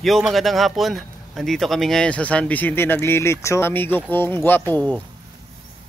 Yo, magandang hapon. Andito kami ngayon sa San Vicente, naglilitso. Amigo kong gwapo.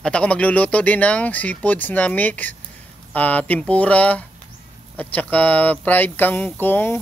At ako magluluto din ng seafoods na mix, tempura, at saka fried kangkong.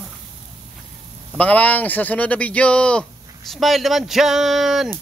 Abang-abang sa sunod na video. Smile naman dyan.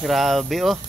Grabe oh.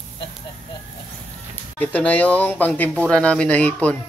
Ito na yung pang tempura namin na hipon.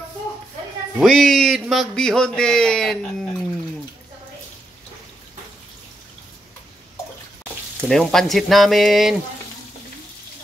With magbihon din. Ito na yung pansit namin,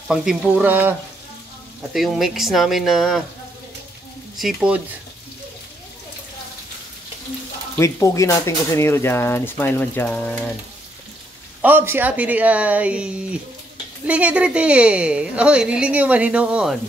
pang tempura. Ito yung mix namin na seafood. With pugi natin kusinero dyan. Smile man dyan. Oh, si ate di ay lingi diriti. Oh, inilingi man hinoon.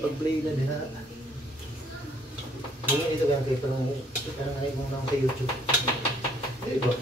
Pag-play na diha. Ngayon ito ganun kayo parang ay mong lang sa YouTube. Diba?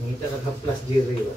Ngita nag-haplas diri ba?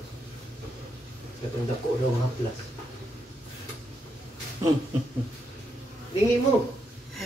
Katong dako daw haplas. Lingi mo.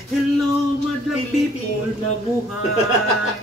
Hello, madam people na buhay.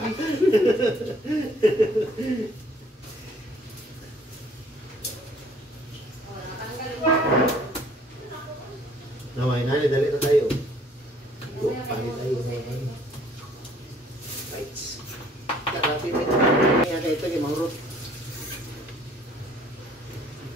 Naway na, dali na tayo. Pangit tayo ngayon. Right. Tarapi mo ito. Ito yung mga root.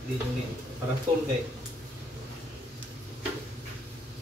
Dito nga. Para full kayo.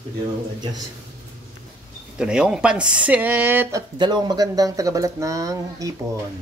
Pwede naman adjust. Ito na yung pansit at dalawang magandang tagabalat ng hipon.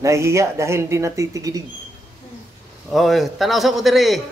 Nahihiya dahil hindi natitigidig. Oh, tanaw sa ko dire.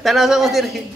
Tanaw sa ko dire.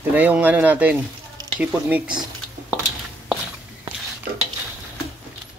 Ito na yung ano natin, seafood mix.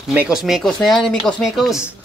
Mekos-mekos na yan, mekos-mekos.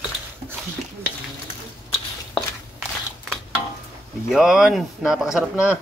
Yun, napakasarap na.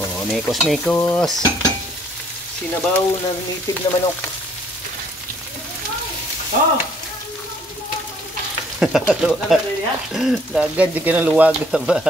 Oh, mekos-mekos. Sinabaw na native na manok. Oh! Lagad, di ka na luwag ba?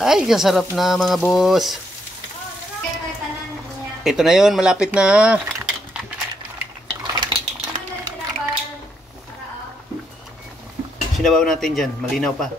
Ay, kasarap na mga boss. Ito na yun, malapit na. Sinabaw natin dyan, malinaw pa.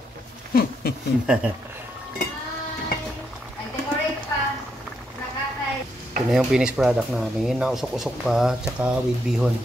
Ito na yung finished product namin, nausok-usok pa, tsaka with bihon.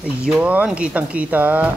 Ayun, kitang-kita.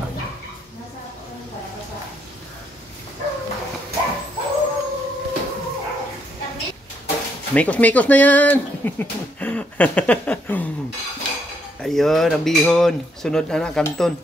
Mekos-mekos na yan. Ayun, ang bihon. Sunod anak, kanton.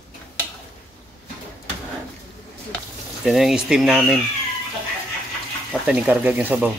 Ito na yung steam namin. Pata ni kargag yung sabaw.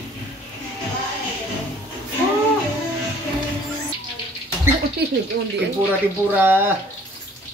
Tempura.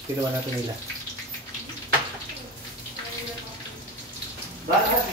Ginawa natin nila. Bakit?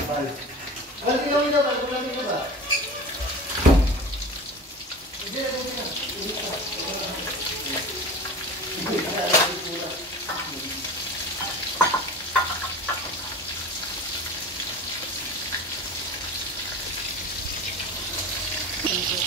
Alam niyo ba?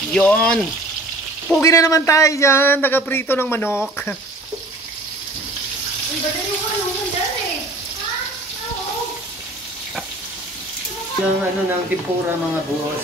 Yon. Pugi na naman tayo dyan. Taga-prito ng manok. Yung ano ng tempura mga boss.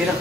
Pina.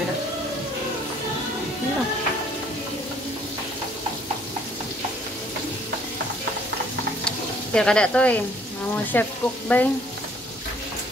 Kaya kada to eh. Mga chef cook ba eh?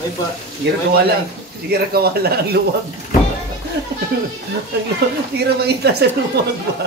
Ay pa, gira kawala. Gira kawala ang luwag. Gira mangita sa luwag ba?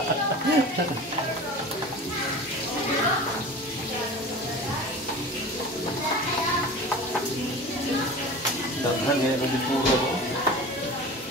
Taghan ngayon ko din puro.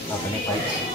Apa na pipes?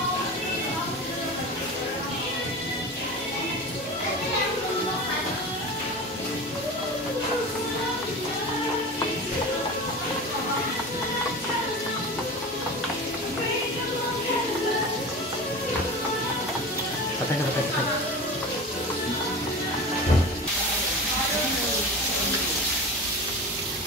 Patay na, patay, patay.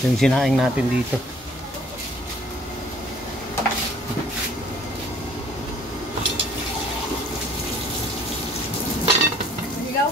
Yung sinaing natin dito. Ikaw?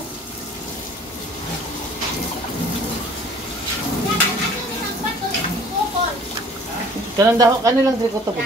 Kanilang trikoto po.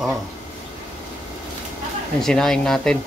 Oo. Yung sinaing natin.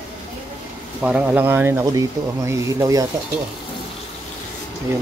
Parang alanganin ako dito. Mahihilaw yata to. Ayun.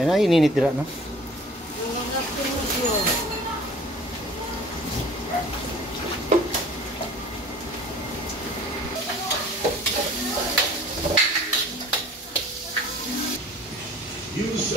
Ayun na, ininitira na.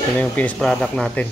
Ito na yung finished product natin.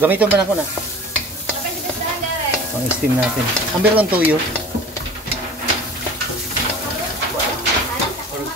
Gamitin ba na ko na? Pang steam natin. Ang meron tuyo.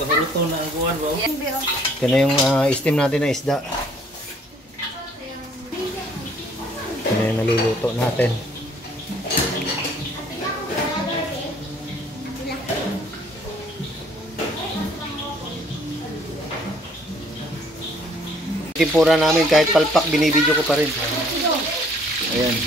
Haruto na ang kuwan ba? Ito na yung steam natin na isda. Ito na yung naluluto natin. Timpura namin kahit palpak binibidyo ko pa rin. Ayan.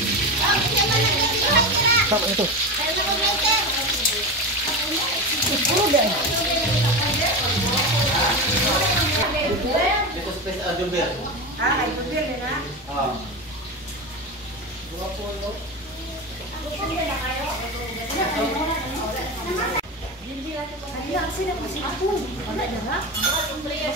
Tama ito.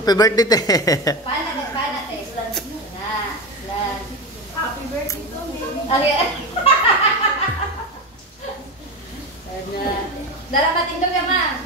Happy birthday, te. Pana, te. Happy birthday to me. Dala ka tindog ya, ma.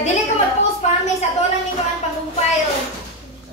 Dili ko mag-post pa mi sa to lang nimo ang pag-compile.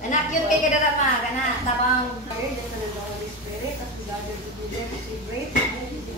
Anak yun kay kadara ma kana tabang.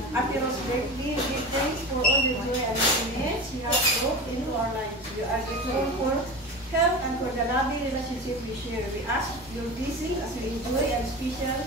Happy birthday, give thanks for all your joy and happiness you have brought into our lives. You are grateful for health and for the loving relationship we share. We ask your blessing as we enjoy a special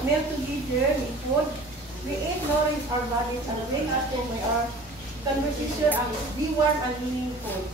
meal together. We eat, nourish our bodies and bring us to our conversation and be warm and meaningful.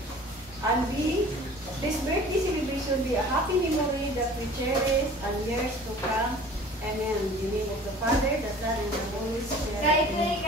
And this birthday celebration be a happy memory that we cherish and years to come. Amen. In the name of the Father, the Son, and the Holy Spirit. Happy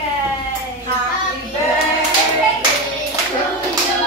birthday to you.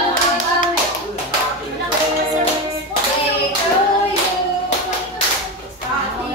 Happy birthday to you. Happy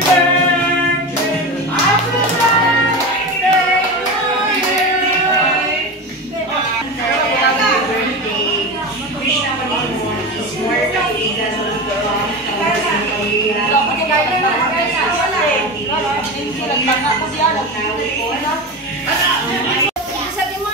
birthday. Happy birthday.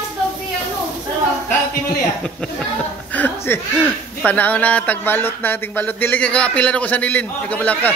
Panahon na, tagbalot na, tingbalot. Dili ka kapilan ako sa nilin. Ikaw bala ka.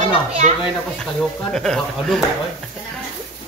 Ano? Dugay na ko sa kalihukan. Dugay, oy.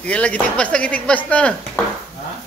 Sige lang, gitikbas na. Ha?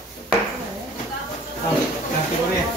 Nanti ko rin.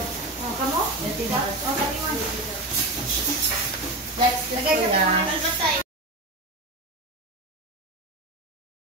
Lagay ka sa mga nalbatay.